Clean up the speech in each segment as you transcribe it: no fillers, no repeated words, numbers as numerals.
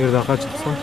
Bir dakika çıksın.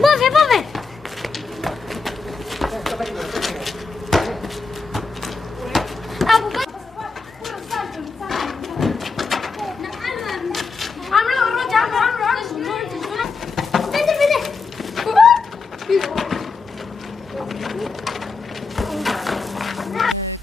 Muove!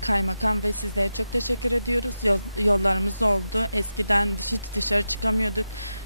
Kaymakam ve sizlere çok teşekkür ediyoruz. Yollarımız oldu. Eskiden hiç dışarı çıkamıyorduk.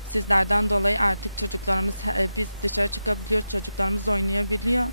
Sizlerden dolayı artık çocuklarımız, biz dışarı çıkabiliyoruz, çocuklarımız oynayabiliyor.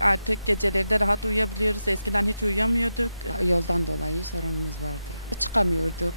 Artık geceleri de rahat uyuyabiliyoruz. Eskiden hiç uyuyamıyorduk. Yoldan dolayı sorunumuz vardı. Çıkamıyorduk.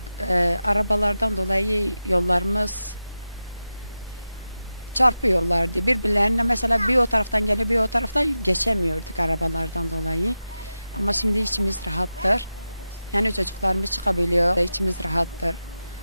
Arabalardan dolayı yollarımız çarpıyorlardı. Birbirlerine mesela bir o taraftan geliyor, bir o taraftan geçemiyorduk arabalardan dolayı. Ama şimdi içimiz rahattır. Yani çocuklarımız çıkabiliyor. İçimiz rahattır.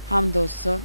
Hamdolsun.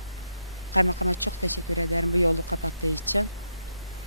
Kaymakama çok teşekkür ederim bu yolu kapattığı için.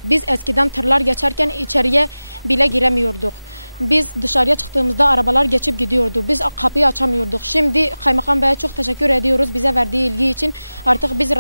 Biz eskiden tırlar geçerken içeriye bile giremiyorduk. Biz dışarıya çıktığımızda arabalar geçip gidiyordu. Biz kapıyı açamıyorduk. Şimdi Kaymakam Bey'e çok teşekkür ediyoruz bize verdiği ilgi için. Artık biz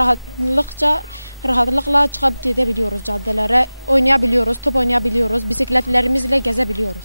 rahatlıkla çıkıp gidebiliyoruz caddelere. Oynayabiliyoruz, top oynayabiliyoruz, bisikletlerimizle gezebiliyoruz.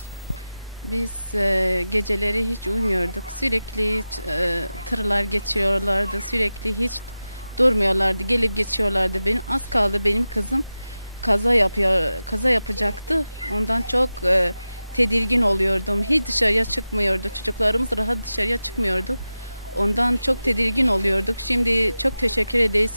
Biz geceleri hiç uyumuyorduk. Sürekli tırlar geçiyorlardı. Sürekli hiç durmuyorlardı. Gelip geçiyorlardı. Az kaldı benim kızım kaza yapacaktı. Ondan çok tedirgin oluyordum. Hiç dışarıya çıkmıyordu. Çocuklarımız rahat dışarıya çıkmıyordu. Ondan çok tedirgin oluyorduk. Şimdi çok teşekkür ederiz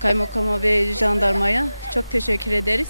kaymakama ve jandarmaya. Çok teşekkür ederiz.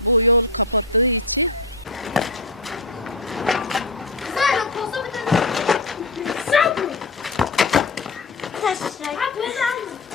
Bu yol kapattığı için